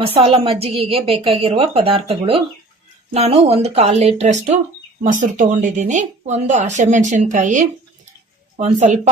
ಮಸಾಲ ಮಜ್ಜಿಗೆಗೆ ಬೇಕಾಗಿರುವ ಪದಾರ್ಥಗಳು ನಾನು 1/4 ಲೀಟರ್ ಮೊಸರು ತಗೊಂಡಿದ್ದೀನಿ, ಒಂದು ಹಸಿಮೆಣಸಿನಕಾಯಿ, ಒಂದು ಸ್ವಲ್ಪ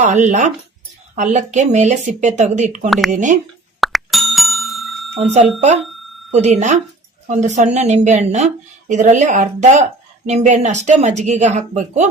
ಅಲ್ಲಕ್ಕೆ ಮೇಲೆ ಸಿಪ್ಪೆ ತೆಗೆದು ಇಟ್ಕೊಂಡಿದ್ದೀನಿ, ಒಂದು ಸ್ವಲ್ಪ ಪುದೀನ, ಒಂದು ಸಣ್ಣ ನಿಂಬೆಹಣ್ಣು, ಇದರಲ್ಲಿ ಅರ್ಧ ನಿಂಬೆಹಣ್ಣು ಅಷ್ಟೇ ಮಜ್ಜಿಗೆಗೆ ಹಾಕಬೇಕು,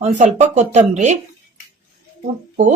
ಒಂದು ಸ್ವಲ್ಪ ಕೊತ್ತಂಬರಿ, ಉಪ್ಪು,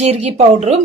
ಜೀರಿಗೆ ಪೌಡ್ರು,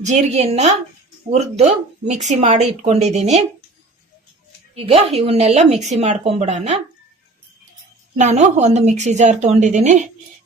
ಜೀರಿಗೆಯನ್ನ ಹುರಿದು ಮಿಕ್ಸಿ ಮಾಡಿ ಇಟ್ಕೊಂಡಿದ್ದೀನಿ. ಈಗ ಇವನ್ನೆಲ್ಲ ಮಿಕ್ಸಿ ಮಾಡ್ಕೊಂಡ್ಬಿಡೋಣ. ನಾನು ಒಂದು ಮಿಕ್ಸಿ ಜಾರ್ ತೊಗೊಂಡಿದ್ದೀನಿ.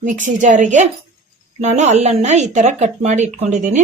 ಮಿಕ್ಸಿ ಜಾರಿಗೆ ನಾನು ಅಲ್ಲನ್ನ ಈ ತರ ಕಟ್ ಮಾಡಿ ಇಟ್ಕೊಂಡಿದ್ದೀನಿ.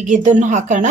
ಈಗ ಇದನ್ನು ಹಾಕೋಣ.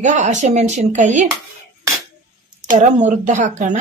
ಈಗ ಹಸಿಮೆಣಸಿನಕಾಯಿ ತರ ಮುರಿದು ಹಾಕೋಣ.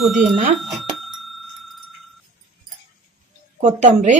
ಪುದೀನ, ಕೊತ್ತಂಬರಿ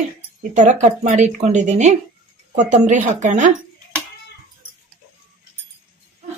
ಈ ತರ ಕಟ್ ಮಾಡಿ ಇಟ್ಕೊಂಡಿದ್ದೀನಿ. ಕೊತ್ತಂಬರಿ ಹಾಕೋಣ.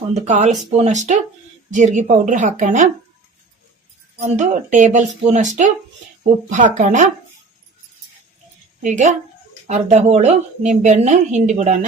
ಒಂದು 1/4 ಸ್ಪೂನ್ ಅಷ್ಟು ಜೀರಿಗೆ ಪೌಡರ್ ಹಾಕೋಣ. 1 ಟೇಬಲ್ ಸ್ಪೂನ್ ಅಷ್ಟು ಉಪ್ಪು ಹಾಕೋಣ. ಈಗ ಅರ್ಧ ಹೋಳು ನಿಂಬೆಹಣ್ಣು ಹಿಂಡಿ ಬಿಡೋಣ.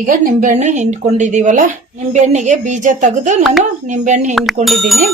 ಈಗ ನಿಂಬೆಹಣ್ಣು ಹಿಂಡ್ಕೊಂಡಿದೀವಲ್ಲ, ನಿಂಬೆಹಣ್ಣಿಗೆ ಬೀಜ ತೆಗೆದು ನಾನು ನಿಂಬೆಹಣ್ಣು ಹಿಂಡ್ಕೊಂಡಿದ್ದೀನಿ.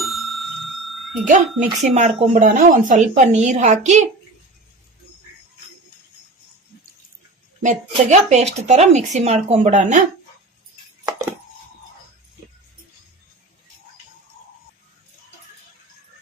ಈಗ ಮಿಕ್ಸಿ ಮಾಡ್ಕೊಂಡ್ಬಿಡೋಣ. ಒಂದ್ ಸ್ವಲ್ಪ ನೀರು ಹಾಕಿ ಮೆತ್ತಗೆ ಪೇಸ್ಟ್ ತರ ಮಿಕ್ಸಿ ಮಾಡ್ಕೊಂಡ್ಬಿಡೋಣ.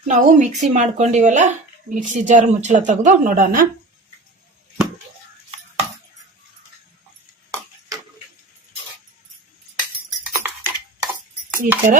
ನಾವು ಮಿಕ್ಸಿ ಮಾಡ್ಕೊಂಡಿವಲ್ಲ, ಮಿಕ್ಸಿ ಜಾರ್ ಮುಚ್ಚಳ ತೆಗೆದು ನೋಡೋಣ. ಈ ತರ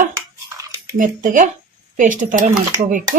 ಮೆತ್ತಗೆ ಪೇಸ್ಟ್ ತರ ಮಾಡ್ಕೋಬೇಕು.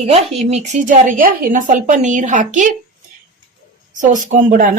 ಈಗ ಈ ಮಿಕ್ಸಿ ಜಾರಿಗೆ ಇನ್ನ ಸ್ವಲ್ಪ ನೀರು ಹಾಕಿ ಸೋಸ್ಕೊಂಡ್ಬಿಡೋಣ.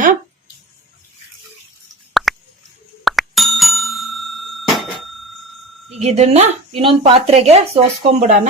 ಈಗ ಇದನ್ನ ಇನ್ನೊಂದು ಪಾತ್ರೆಗೆ ಸೋಸ್ಕೊಂಡ್ಬಿಡೋಣ.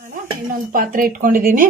ನಾನು ಇನ್ನೊಂದು ಪಾತ್ರೆ ಇಟ್ಕೊಂಡಿದ್ದೀನಿ.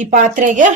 ಈ ಪಾತ್ರೆಗೆ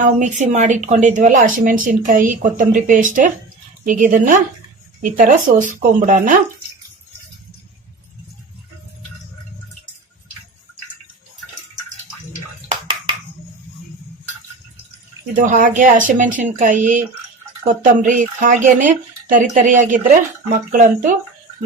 ನಾವು ಮಿಕ್ಸಿ ಮಾಡಿ ಇಟ್ಕೊಂಡಿದ್ವಲ್ಲ ಹಸಿಮೆಣಸಿನಕಾಯಿ, ಕೊತ್ತಂಬರಿ ಪೇಸ್ಟ್, ಈಗ ಇದನ್ನ ಈ ತರ ಸೋಸ್ಕೊಂಡ್ಬಿಡೋಣ. ಇದು ಹಾಗೆ ಹಸಿಮೆಣಸಿನಕಾಯಿ, ಕೊತ್ತಂಬರಿ ಹಾಗೇನೆ ತರಿ ತರಿಯಾಗಿದ್ರೆ ಮಕ್ಕಳಂತೂ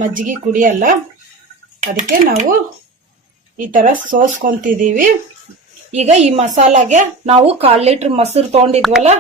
ಮಜ್ಜಿಗೆ ಕುಡಿಯಲ್ಲ. ಅದಕ್ಕೆ ನಾವು ಈ ತರ ಸೋಸ್ಕೊಂತಿದೀವಿ. ಈಗ ಈ ಮಸಾಲಾಗೆ ನಾವು 1/4 ಲೀಟರ್ ಮೊಸರು ತಗೊಂಡಿದ್ವಲ್ಲ,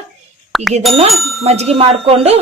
ಈಗ ಇದನ್ನ ಮಜ್ಜಿಗೆ ಮಾಡ್ಕೊಂಡು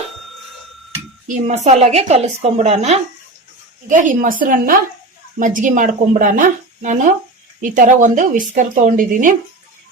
ಈ ಮಸಾಲಾಗೆ ಕಲಿಸ್ಕೊಂಡ್ಬಿಡೋಣ. ಈಗ ಈ ಮೊಸರನ್ನ ಮಜ್ಜಿಗೆ ಮಾಡ್ಕೊಂಡ್ಬಿಡೋಣ. ನಾನು ಈ ತರ ಒಂದು ವಿಸ್ಕರ್ ತಗೊಂಡಿದ್ದೀನಿ.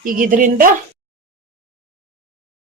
ಈಗ ಇದರಿಂದ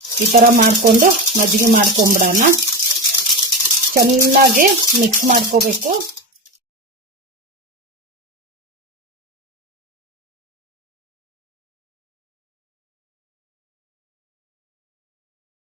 ಈ ತರ ಮಾಡ್ಕೊಂಡು ಮಜ್ಜಿಗೆ ಮಾಡ್ಕೊಂಡ್ಬಿಡೋಣ. ಚೆನ್ನಾಗಿ ಮಿಕ್ಸ್ ಮಾಡ್ಕೋಬೇಕು.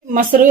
ಮೊಸರು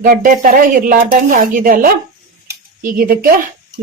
ಗಡ್ಡೆ ತರ ಇರ್ಲಾರ್ದಂಗ ಆಗಿದೆ ಅಲ್ಲ, ಈಗ ಇದಕ್ಕೆ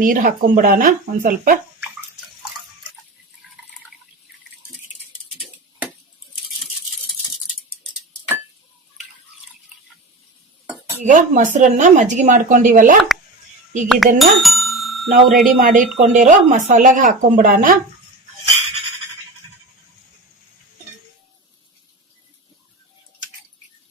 ನೀರು ಹಾಕೊಂಡ್ಬಿಡೋಣ ಒಂದ್ ಸ್ವಲ್ಪ. ಈಗ ಮೊಸರನ್ನ ಮಜ್ಜಿಗೆ ಮಾಡ್ಕೊಂಡಿವಲ್ಲ, ಈಗ ಇದನ್ನ ನಾವು ರೆಡಿ ಮಾಡಿ ಇಟ್ಕೊಂಡಿರೋ ಮಸಾಲಾಗ ಹಾಕೊಂಡ್ಬಿಡೋಣ.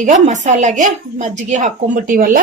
ಈಗ ಮಸಾಲಾಗೆ ಮಜ್ಜಿಗೆ ಹಾಕೊಂಡ್ಬಿಟ್ಟಿವಲ್ಲ,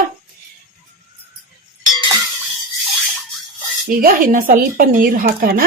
ಈಗ ಇನ್ನ ಸ್ವಲ್ಪ ನೀರು ಹಾಕೋಣ.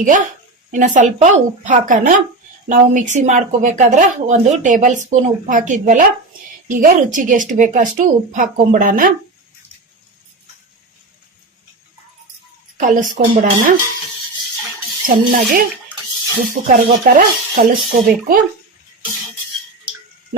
ಈಗ ಇನ್ನ ಸ್ವಲ್ಪ ಉಪ್ಪು ಹಾಕೋಣ. ನಾವು ಮಿಕ್ಸಿ ಮಾಡ್ಕೋಬೇಕಾದ್ರೆ 1 ಟೇಬಲ್ ಸ್ಪೂನ್ ಉಪ್ಪು ಹಾಕಿದ್ವಲ್ಲ, ಈಗ ರುಚಿಗೆ ಎಷ್ಟು ಬೇಕಷ್ಟು ಉಪ್ಪು ಹಾಕೊಂಡ್ಬಿಡೋಣ. ಕಲಿಸ್ಕೊಂಬಿಡೋಣ. ಚೆನ್ನಾಗಿ ಉಪ್ಪು ಕರಗೋ ಥರ ಕಲಿಸ್ಕೋಬೇಕು.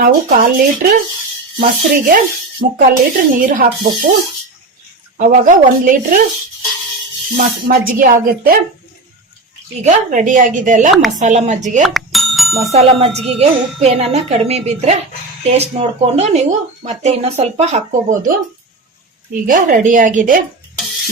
ನಾವು 1/4 ಲೀಟ್ರ್ ಮೊಸರಿಗೆ 3/4 ಲೀಟ್ರ್ ನೀರು ಹಾಕಬೇಕು. ಅವಾಗ 1 ಲೀಟ್ರ್ ಮಜ್ಜಿಗೆ ಆಗುತ್ತೆ. ಈಗ ರೆಡಿಯಾಗಿದೆ ಅಲ್ಲ ಮಸಾಲ ಮಜ್ಜಿಗೆ. ಮಸಾಲ ಮಜ್ಜಿಗೆಗೆ ಉಪ್ಪು ಏನನ್ನ ಕಡಿಮೆ ಬಿದ್ದರೆ ಟೇಸ್ಟ್ ನೋಡಿಕೊಂಡು ನೀವು ಮತ್ತೆ ಇನ್ನೂ ಸ್ವಲ್ಪ ಹಾಕ್ಕೋಬೋದು. ಈಗ ರೆಡಿಯಾಗಿದೆ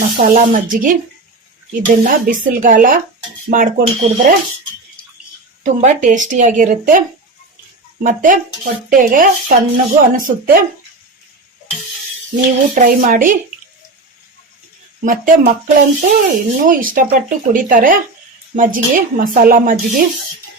ಮಸಾಲ ಮಜ್ಜಿಗೆ. ಇದನ್ನು ಬಿಸಿಲುಗಾಲ ಮಾಡ್ಕೊಂಡು ಕುಡಿದ್ರೆ ತುಂಬ ಟೇಸ್ಟಿಯಾಗಿರುತ್ತೆ ಮತ್ತು ಹೊಟ್ಟೆಗೆ ತಣ್ಣಗೂ ಅನಿಸುತ್ತೆ. ನೀವು ಟ್ರೈ ಮಾಡಿ. ಮತ್ತು ಮಕ್ಕಳಂತೂ ಇನ್ನೂ ಇಷ್ಟಪಟ್ಟು ಕುಡಿತಾರೆ ಮಜ್ಜಿಗೆ, ಮಸಾಲ ಮಜ್ಜಿಗೆ.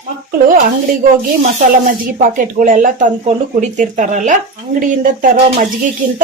ಮಕ್ಕಳು ಅಂಗಡಿಗೆ ಹೋಗಿ ಮಸಾಲ ಮಜ್ಜಿಗೆ ಪಾಕೆಟ್ಗಳೆಲ್ಲ ತಂದ್ಕೊಂಡು ಕುಡಿತಿರ್ತಾರಲ್ಲ, ಅಂಗಡಿಯಿಂದ ತರೋ ಮಜ್ಜಿಗೆಗಿಂತ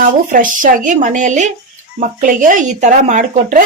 ನಾವು ಫ್ರೆಶ್ ಆಗಿ ಮನೆಯಲ್ಲಿ ಮಕ್ಕಳಿಗೆ ಈ ಥರ ಮಾಡಿಕೊಟ್ರೆ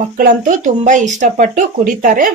ಮಕ್ಕಳಂತೂ ತುಂಬ ಇಷ್ಟಪಟ್ಟು ಕುಡಿತಾರೆ.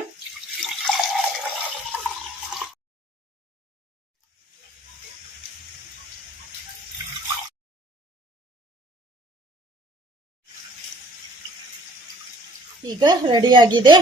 ಈಗ ರೆಡಿಯಾಗಿದೆ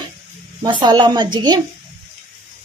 ಮಸಾಲ ಮಜ್ಜಿಗೆ.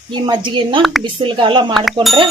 ಈ ಮಜ್ಜಿಗೆನ ಬಿಸಿಲುಗಾಲ ಮಾಡಿಕೊಂಡ್ರೆ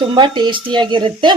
ತುಂಬ ಟೇಸ್ಟಿಯಾಗಿರುತ್ತೆ.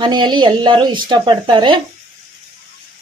ಮನೆಯಲ್ಲಿ ಎಲ್ಲರೂ ಇಷ್ಟಪಡ್ತಾರೆ,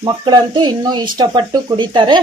ಮಕ್ಕಳಂತೂ ಇನ್ನೂ ಇಷ್ಟಪಟ್ಟು ಕುಡಿತಾರೆ.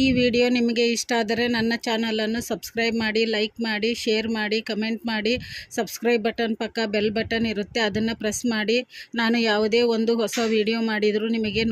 ಈ ವಿಡಿಯೋ ನಿಮಗೆ ಇಷ್ಟ ಆದರೆ ನನ್ನ ಚಾನಲನ್ನು ಸಬ್ಸ್ಕ್ರೈಬ್ ಮಾಡಿ, ಲೈಕ್ ಮಾಡಿ, ಶೇರ್ ಮಾಡಿ, ಕಮೆಂಟ್ ಮಾಡಿ. ಸಬ್ಸ್ಕ್ರೈಬ್ ಬಟನ್ ಪಕ್ಕ ಬೆಲ್ ಬಟನ್ ಇರುತ್ತೆ, ಅದನ್ನು ಪ್ರೆಸ್ ಮಾಡಿ. ನಾನು ಯಾವುದೇ ಒಂದು ಹೊಸ ವಿಡಿಯೋ ಮಾಡಿದರೂ ನಿಮಗೆ